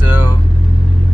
So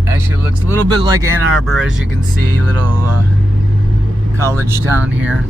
actually it looks a little bit like Ann Arbor, as you can see, little college town here.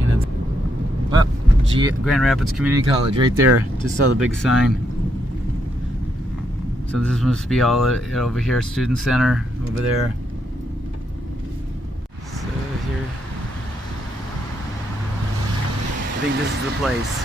You know, well, Grand Rapids Community College right there. Just saw the big sign. So this must be all over here, Student Center over there. So here, I think this is the place.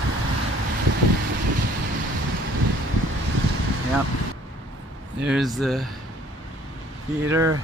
Yep. There's the theater.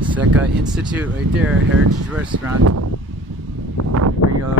Secchia Institute right there, Heritage Restaurant. Here we go.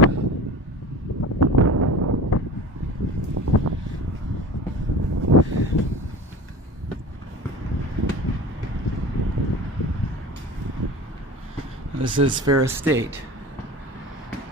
This is Fair Estate.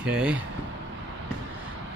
Okay.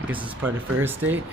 I guess it's part of Fair Estate.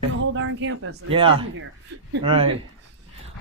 The whole darn campus. And Yeah. It's here. Right.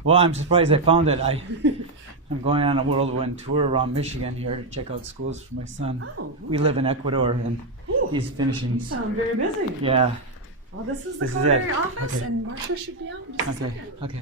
Well, I'm surprised I found it. I'm going on a whirlwind tour around Michigan here to check out schools for my son. Oh, okay. We live in Ecuador, and Ooh, he's finishing. You sound very busy. Yeah. Well, this is the This is culinary it. office, Okay. and Marcia should be out in just a Okay. second. Okay.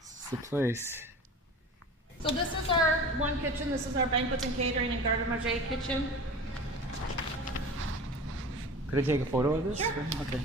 This is the place. So this is our one kitchen. This is our banquets and catering and garde manger kitchen. Could I take a photo of this? Sure. Okay.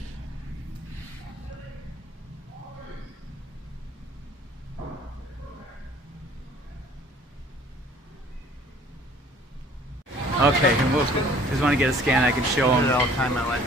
Okay, and we'll just want to get a scan. I can show them. All the time my life.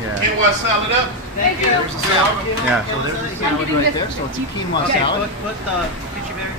Yeah. Quinoa salad up. Thank you. There's the salad. Yeah. So there's the salad right there. So it's a quinoa salad. Put the picture berry.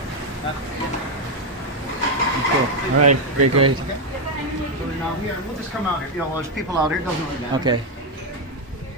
Cool. All right. Great. Great. So now here, we'll just come out here. You know, there's people out here. It doesn't really matter. Okay.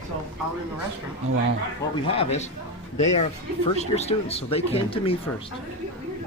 So out in the restaurant, Oh wow. what we have is they are first-year students, so they came to me first,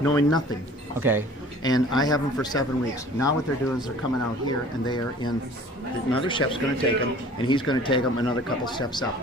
knowing nothing. Okay. And I have them for 7 weeks. Now what they're doing is they're coming out here and they are in, another chef's going to take them and he's going to take them another couple steps up.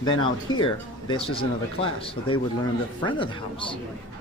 Then out here, this is another class. So they would learn the front of the house.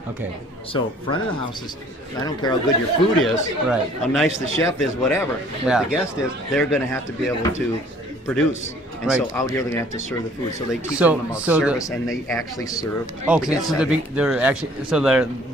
Okay. So front of the house is, I don't care how good your food is, Right. how nice the chef is, whatever. But Yeah. the guest is, they're going to have to be able to produce. And Right. so out here they're going to have to serve the food. So they teach So- them about so the- service and they actually serve. the Okay, guests so that way. they're actually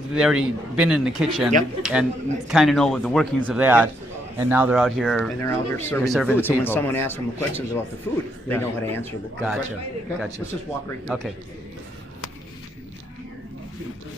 they already been in the kitchen Yep. and kind of know the workings of that, and now they're out here. And they're out here serving, serving the the food. So when people. someone asks them questions about the food, they Yeah. know how to answer the Gotcha. question. Okay? Gotcha. Let's just walk right here. Okay.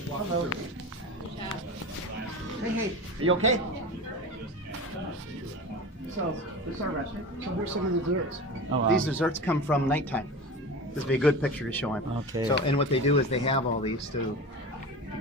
Hello. Hey, are you okay? So, this is our restaurant. So here's some of the desserts. Oh, wow. These desserts come from nighttime. This would be a good picture to show him. Okay. So, and what they do is they have all these to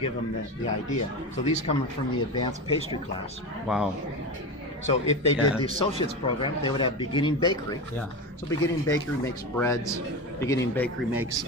give them the idea. So these come from the advanced pastry class. Wow. So if they Yeah. did the associates program, they would have beginning bakery. Yeah. So beginning bakery makes breads. Beginning bakery makes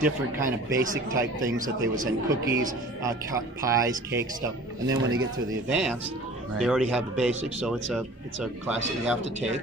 different kind of basic type things that they would send cookies, pies, cakes, stuff. And then when they get to the advanced, Right. they already have the basics. So it's a class that you have to take.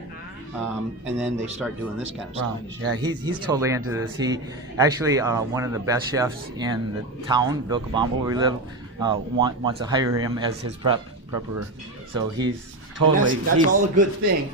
And then they start doing this kind of Wow. stuff. Yeah, he's totally into this. He actually one of the best chefs in the town, Vilcabamba, where we live, wants to hire him as his prepper. So he's totally. That's he's, all a good thing,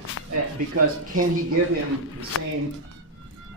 because can he give him the same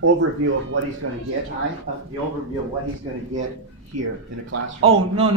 overview of what he's going to get? The overview of what he's going to get here in a classroom. Oh no.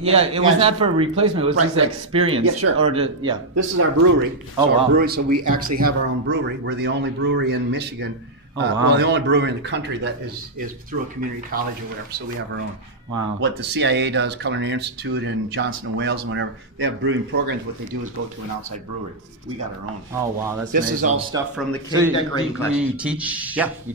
Yeah, it was Yeah. not for a replacement. It was Right, just right. experience. Yeah, sure. Or yeah. This is our brewery. Oh, so wow. Our brewery, so we actually have our own brewery. We're the only brewery in Michigan. Oh, wow. Well, the only brewery in the country that is through a community college or whatever. So we have our own. Wow. What the CIA does, Culinary Institute and Johnson and Wales and whatever, they have brewing programs. What they do is go to an outside brewery. We got our own. Oh wow, that's This is amazing. all stuff from the So cake you, decorating class. you teach? Yeah, You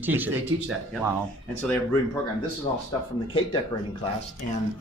teach they it. teach that. Yeah. Wow. And so they have a brewing program. This is all stuff from the cake decorating class, and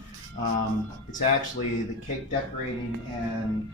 it's actually the cake decorating and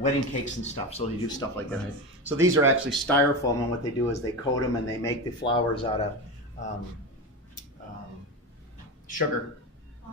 wedding cakes and stuff. So they do stuff like that. Right. So these are actually styrofoam, and what they do is they coat them and they make the flowers out of sugar.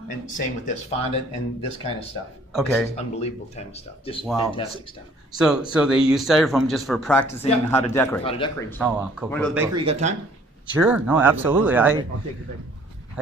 And same with this fondant and this kind of stuff. Okay. This is unbelievable kind of stuff. Just Wow. fantastic stuff. So they use styrofoam just for practicing Yeah. how to decorate. How to decorate. Oh wow, cool. Want to go to the bakery? You got time? Sure. No, absolutely. I'll take you there.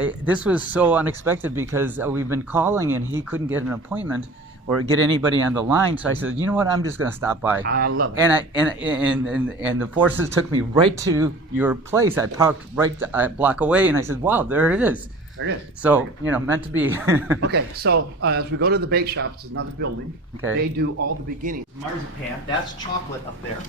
This was so unexpected because we've been calling and he couldn't get an appointment or get anybody on the line. So I said, you know what, I'm just going to stop by. I love it. And the forces took me right to your place. I parked right a block away, and I said, wow, there it is. There it is. So, you know, meant to be. Okay, so as we go to the bake shop, it's another building. Okay. They do all the beginnings. Marzipan, that's chocolate up there.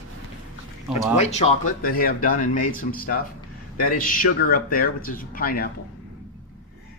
Oh, It's wow. white chocolate that they have done and made some stuff. That is sugar up there, which is pineapple.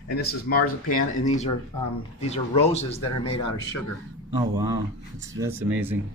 And this is marzipan, and these are roses that are made out of sugar. Oh, wow. That's amazing.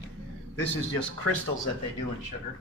This is just crystals that they do in sugar.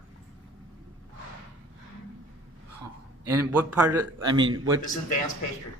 And what part of, I mean, what, This is advanced pastry.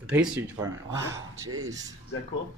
the pastry department? Wow, jeez. Is that cool?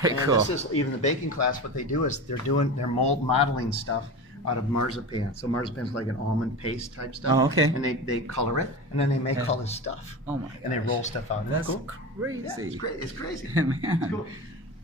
Very And cool. this is even the baking class. What they do is they're modeling stuff out of marzipan. So marzipan's like an almond paste type stuff. Oh, okay. And they color it, and then they make all this stuff. Oh my And they gosh. roll stuff out. Isn't That's that cool? crazy. Yeah, it's great. It's crazy. Man. It's cool.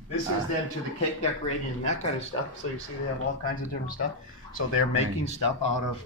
This is then to the cake decorating and that kind of stuff. So you see they have all kinds of different stuff. So they're making stuff out of.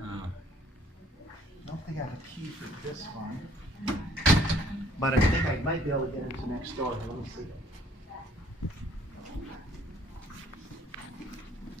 Oh. I don't think I have a key for this one, but I think I might be able to get into next door. Let me see.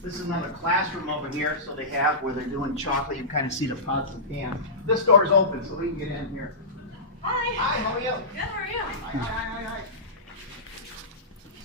This is another classroom over here, so they have where they're doing chocolate. You can kind of see the pots and pans. This door is open, so we can get in here. Hi. Hi, how are you? Good, how are you? Hi.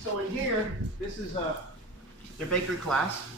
So in here, this is their bakery class.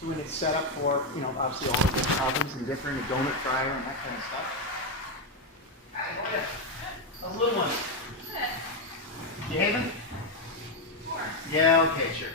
So when it's set up for, you know, obviously all the different ovens and different, a donut fryer and that kind of stuff. Hi, how are you? How's the little one? You having? Yeah, okay, sure.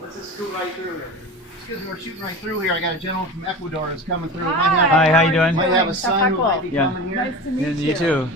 Let's just scoot right through here. Excuse me, we're shooting right through here. I got a gentleman from Ecuador that's coming through. Hi, how you doing? Might have a son who might be Yeah. coming here. Nice to meet And you. you too.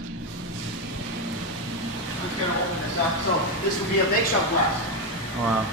Just gonna open this up. So this will be a bake shop class. Wow.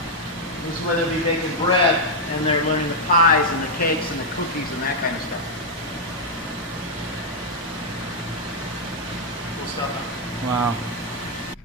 This is where they'll be baking bread, and they're learning the pies and the cakes and the cookies and that kind of stuff. Cool stuff. Wow.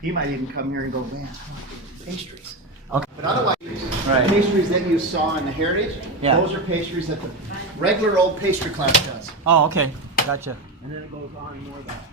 He might even come here and go, man, I want to do pastries. Okay. But otherwise, Right. the pastries that you saw in the Heritage, Yeah. those are pastries that the regular old pastry class does. Oh, okay. Gotcha. And then it goes on more of that.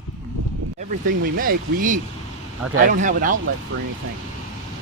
Everything we make, we eat. Okay. I don't have an outlet for anything.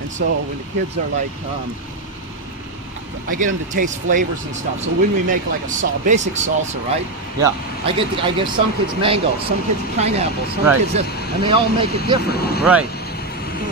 And so when the kids are like, I get them to taste flavors and stuff. So when we make like a basic salsa, right? Yeah. I give some kids mango, some kids pineapple, some Right. kids this, and they all make it different. Right. The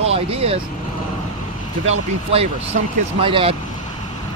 whole idea is developing flavors. Some kids might add,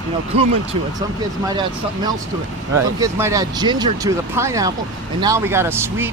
you know, cumin to it. Some kids might add something else to it. Right. Some kids might add ginger to the pineapple, and now we got a sweet,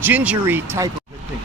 gingery type of thing.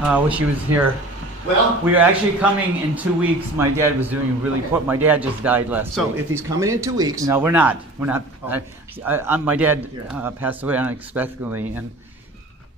I wish he was here. Well, We are actually coming in 2 weeks. My dad was doing really poor. My dad just died last so week. if he's coming in 2 weeks, No, we're not. We're not. Oh. My dad passed away unexpectedly, and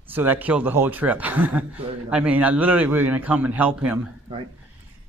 so that killed the whole trip. There you go. I mean, we were going to come and help him, right?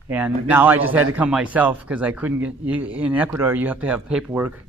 and been now I through just all had to that. come myself because I couldn't get. In Ecuador, you have to have paperwork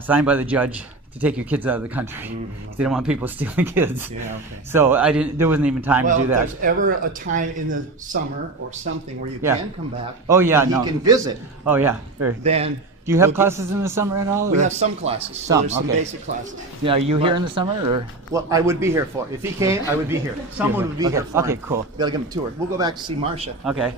signed by the judge to take your kids out of the country. They don't want people stealing kids. Yeah, okay. So I didn't. There wasn't even time Well, to do if that. there's ever a time in the summer or something where you Yeah. can come back, Oh, yeah, and no. he can visit, Oh yeah. Very. then Do you have we'll get- classes in the summer at all? We or- have some classes. So Some, there's some okay. basic classes. Yeah, are you here in the summer or? Well, I would be here for it. If he came, I would be here. Someone would be Okay, here for okay, him. cool. They'll give him a tour. We'll go back to see Marcia. Okay.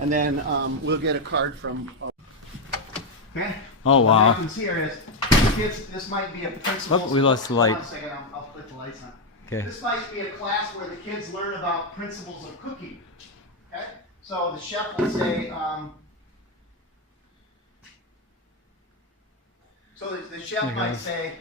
And then we'll get a card from. Okay. Oh, wow. What happens here is, kids, this might be a principles. Oh, we lost the light. Hold on a second. I'll put the lights on. Okay. This might be a class where the kids learn about principles of cooking. Okay. So the chef will say. So the chef There might goes. say,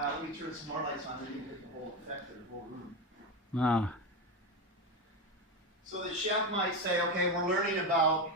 let me turn some more lights on, then you can get the whole effect of the whole room. Wow. So the chef might say, okay, we're learning about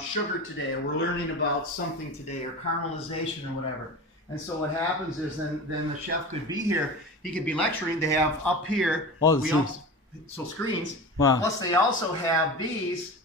sugar today, or we're learning about something today, or caramelization or whatever. And so what happens is then the chef could be here, he could be lecturing, they have up here, Oh, we so- also, so screens, Wow. plus they also have these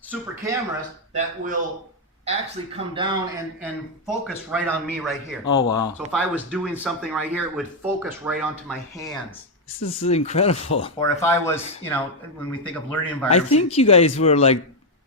super cameras that will actually come down and focus right on me right here. Oh wow. So if I was doing something right here, it would focus right onto my hands. This is incredible. Or if I was, you know, when we think of learning I environments. think you guys were like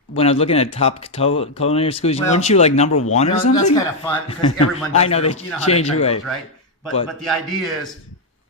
when I was looking at top culinary schools, Well, weren't you like number one or something? That's kind of fun because everyone does I know, their- they you know how change that your kind way. goes, right? But the idea is,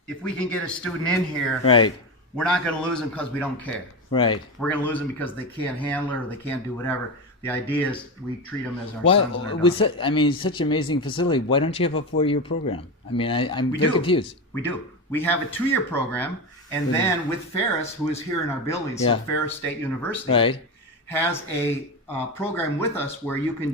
if we can get a student in here, Right, we're not going to lose them because we don't care. right. We're going to lose them because they can't handle it or they can't do whatever. The idea is we treat them as our sons and our With daughters. such an amazing facility, why don't you have a 4-year program? I mean, I'm We very do. confused. We do. We have a 2-year program, and then with Ferris, who is here in our building, Yeah. so Ferris State University Right. has a program with us where you can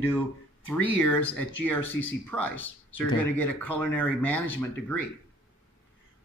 do 3 years at GRCC price. So you're Okay. going to get a culinary management degree.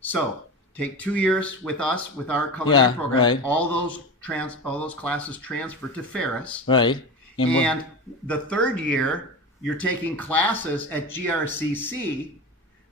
So take 2 years with us with our culinary Yeah, program. right. All those classes transfer to Ferris. Right. And what- And the 3rd year, you're taking classes at GRCC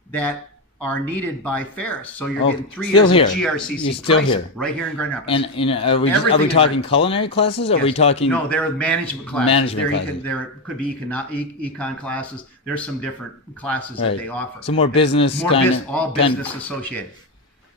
that are needed by Ferris. So you're Oh, getting 3 still years here. at GRCC You're still pricing, here. right here in Grand Rapids. and are we Everything is talking right. culinary classes? Or are we Yes. talking? No, they're management classes. Management there, classes. there could be econ classes. There's some different classes that Right. they offer. So more business More kind bus- of all kind- business associated.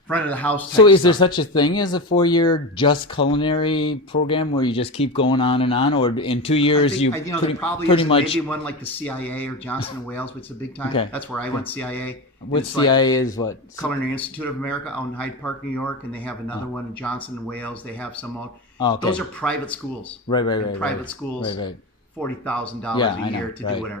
Front of the house. So type is there stuff. such a thing as a 4-year just culinary program where you just keep going on, or in 2 years I think, you there pretty, probably pretty is much? maybe one like the CIA or Johnson and Wales, which is a big time. Okay. That's where I went CIA. What It's like CIA is what? Culinary Institute of America out in Hyde Park, New York, and they have another one in Johnson and Wales. They have some. Oh, okay. Those are private schools. Right. And private right. schools, Right. $40,000 Yeah, I a know, year to right. do whatever.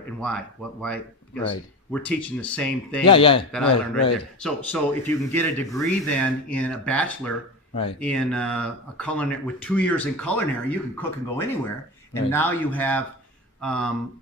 And why? Why? Because Right. we're teaching the same thing Yeah, that I right, learned right, right. there. So if you can get a degree then in a bachelor Right. in a culinary with 2 years in culinary, you can cook and go anywhere. And Right. now you have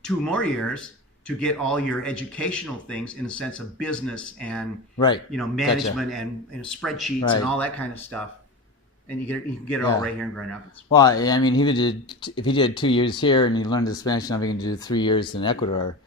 2 more years to get all your educational things in the sense of business and Right. management and spreadsheets Right. and all that kind of stuff. And you can get it all Yeah. right here in Grand Rapids. Well, I mean, if he did 2 years here and he learned the Spanish, now he can do 3 years in Ecuador.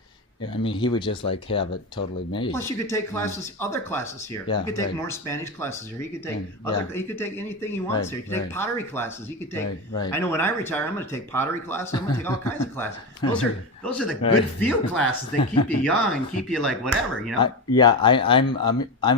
I mean, he would just like have it totally made. Plus, you could take classes, other classes here. Yeah, You could take right. more Spanish classes here. You could take Yeah. He could take anything he wants Right, here. You could take right. pottery classes. He could take. Right. I know when I retire, I'm going to take pottery classes. I'm going to take all kinds of classes. Those are the good field classes that keep you young and keep you like whatever. I'm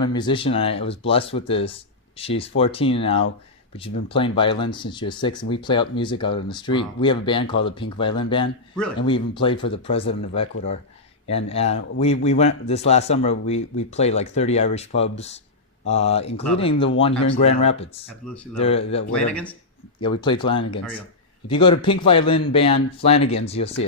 a musician, and I was blessed with this. She's 14 now, but she's been playing violin since she was 6, and we play out music out on the street. Wow. We have a band called the Pink Violin Band. Really? And we even played for the president of Ecuador. And we went this last summer. We played like 30 Irish pubs, including the one here in Absolutely Grand love it. Rapids. Absolutely They're- love it. that- Flanagan's? Yeah, we played Flanagan's. There you go. If you go to Pink Violin Band Flanagan's, you'll see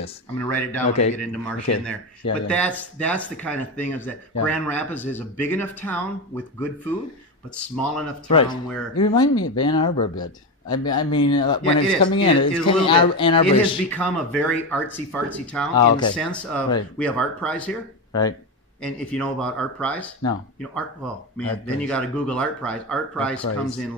us. I'm going to write it down Okay. when I get into March Okay. in there. Yeah, but yeah. that's the kind of thing is that Yeah. Grand Rapids is a big enough town with good food, but small enough Right. town where It reminded me of Ann Arbor a bit. when it it's is. coming in, It it's is a kind of little bit. Ann It has Arbor-ish. become a very artsy fartsy town Oh, in the okay. sense of Right. we have Art Prize here, Right? and if you know about Art Prize, No. art. Well, man, Art then you Prize. got to Google Art Prize. Art Prize Prize. comes in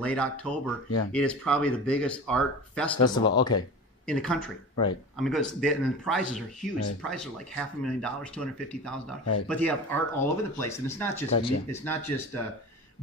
late October. Yeah. It is probably the biggest art Festival. Okay. in the country. Right. I mean, because and the prizes are huge. The Right. prizes are like $500,000, $250,000. Right. But you have art all over the place, and it's not just Gotcha. it's not just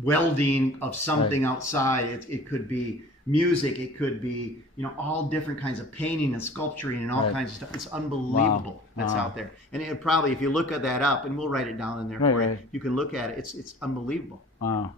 welding of something outside. It could be music. It could be all different kinds of painting and sculpturing and all Right. kinds of stuff. It's unbelievable that's out there. And it probably, if you look at that up, and we'll write it down in there Right, for you, right. you can look at it. It's unbelievable. Wow.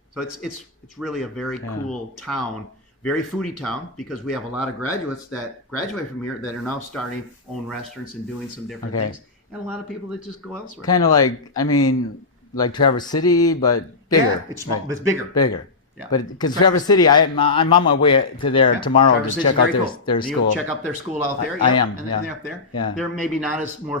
So it's really a very cool town, very foodie town, because we have a lot of graduates that graduate from here that are now starting own restaurants and doing some different Okay. things, and a lot of people that just go elsewhere. Kind of like Traverse City, but bigger. Yeah, it's small, but it's bigger. Bigger. Yeah. But because Traverse City, I'm on my way to there Yeah. tomorrow Traverse to City's check out very their cool. their And school. You check out their school out there. I Yep, am, and yeah. they're up there. Yeah. They're maybe not as more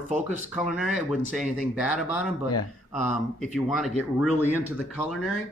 focused culinary. I wouldn't say anything bad about them, but Yeah. if you want to get really into the culinary,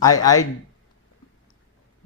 I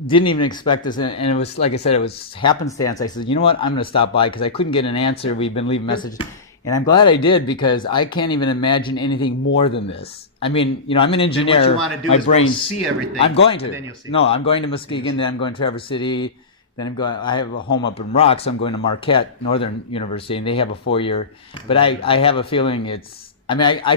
didn't even expect this, and it was like I said, it was happenstance. I said, you know what, I'm going to stop by because I couldn't get an answer. We've been leaving messages, and I'm glad I did because I can't even imagine anything more than this. I mean, I'm an engineer. then what you want to do My is brain, go see everything. I'm going and to. then you'll see. No, I'm going to Muskegon. Then I'm going to Traverse City. Then I'm going. I have a home up in Rock, so I'm going to Marquette Northern University, and they have a 4-year. But I have a feeling it's. I mean, I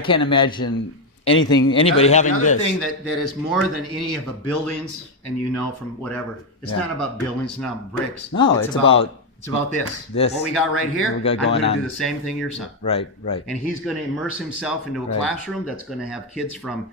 can't imagine anybody having the other this. thing that is more than any of the buildings, and from whatever, it's Yeah. not about buildings, it's not about bricks. No, it's about this. this. What we got right here, What we got I'm going going to on. do the same thing to your son. Right. And he's going to immerse himself into a Right. classroom that's going to have kids from,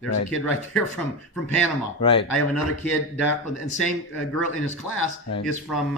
there's a Right. kid right there from Panama. Right. I have another kid, and same girl in his class Right. is from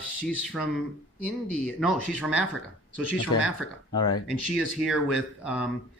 She's from India. No, she's from Africa. So she's from Okay. Africa. All right. And she is here with from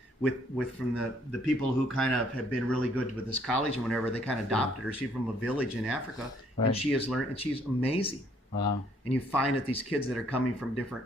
the people who kind of have been really good with this college and whenever they kind of adopted her. She's from a village in Africa, Right. and she has learned, and she's amazing. Wow. And you find that these kids that are coming from different,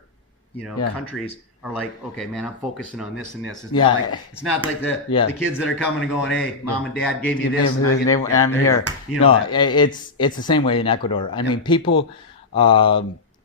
Yeah. countries are like, okay, man, I'm focusing on this and this. It's Yeah. not like the kids that are coming and going, hey, mom and dad gave me this, and I'm there you here. go. You know No, that. it's the same way in Ecuador. I mean, people.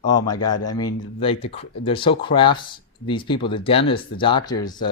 Oh my God! I mean, like they're so crafts. These people, the dentists, the doctors,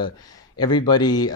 everybody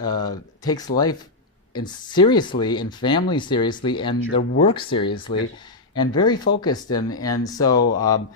takes life seriously and family seriously and their work seriously. Yes. And very focused, and so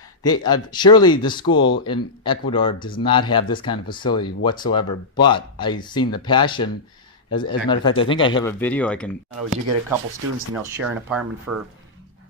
surely the school in Ecuador does not have this kind of facility whatsoever. But I've seen the passion. As a matter of fact, I think I have a video I can. You get a couple students and they'll share an apartment for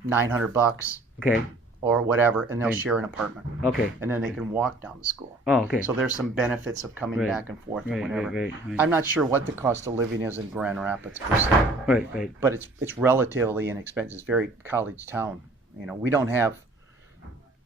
$900 Okay. or whatever, and they'll Right. share an apartment, Okay. and then they can walk down to school. Oh, okay. So there's some benefits of coming Right. back and forth Right, and whatever. right. I'm not sure what the cost of living is in Grand Rapids per se, Right. but it's relatively inexpensive. It's very college town. We don't have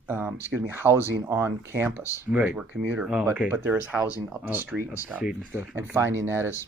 housing on campus. Right. We're commuter, Oh, okay. but there is housing up the street Up and the stuff. street and stuff. And Okay. finding that is,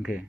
Okay.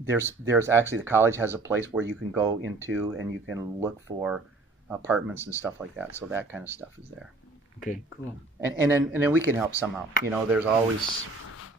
there's actually the college has a place where you can go into and you can look for apartments and stuff like that. So that kind of stuff is there. Okay. Cool. And then we can help somehow. There's always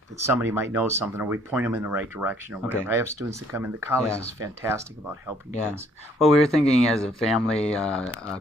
that somebody might know something, or we point them in the right direction, or whatever. Okay. I have students that come in. The college Yeah. is fantastic about helping Yeah. kids. Well, we were thinking as a family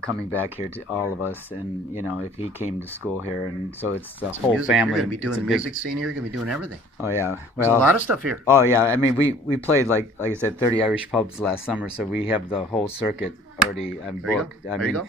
coming back here to all of us, and if he came to school here, and so it's the whole Music. family. You're going to be doing It's the a big- music scene here. You're going to be doing everything. Oh yeah. There's Well, a lot of stuff here. Oh yeah. I mean, we played like I said, 30 Irish pubs last summer, so we have the whole circuit already There you booked. go. I There you mean, go.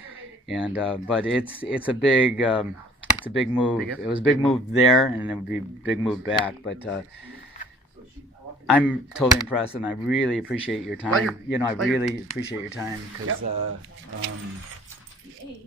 and but it's a big move. Big- It was a big move there, and it would be a big move back. But I'm totally impressed, and I really appreciate your time. Pleasure. I Pleasure. really appreciate your time because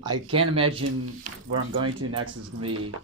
I can't imagine where I'm going to next is going to be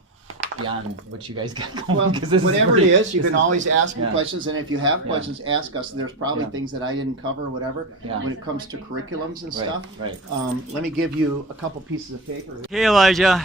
beyond what you guys got going. Well, 'cause this whatever pretty- it is, you this can always ask me yeah. questions, and if you have questions, ask us. There's probably Yeah. things that I didn't cover, or whatever, Yeah. when it comes to curriculums and stuff. Right. Let me give you a couple pieces of paper. Hey Elijah,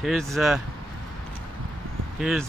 here's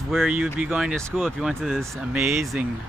where you would be going to school if you went to this amazing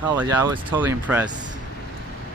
college. I was totally impressed,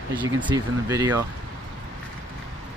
as you can see from the video.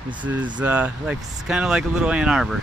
This is it's kind of like a little Ann Arbor,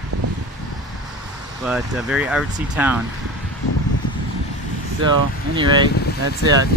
but a very artsy town. So anyway, that's it.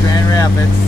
Grand Rapids.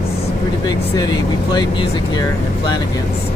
It's a pretty big city. We played music here at Flanagan's.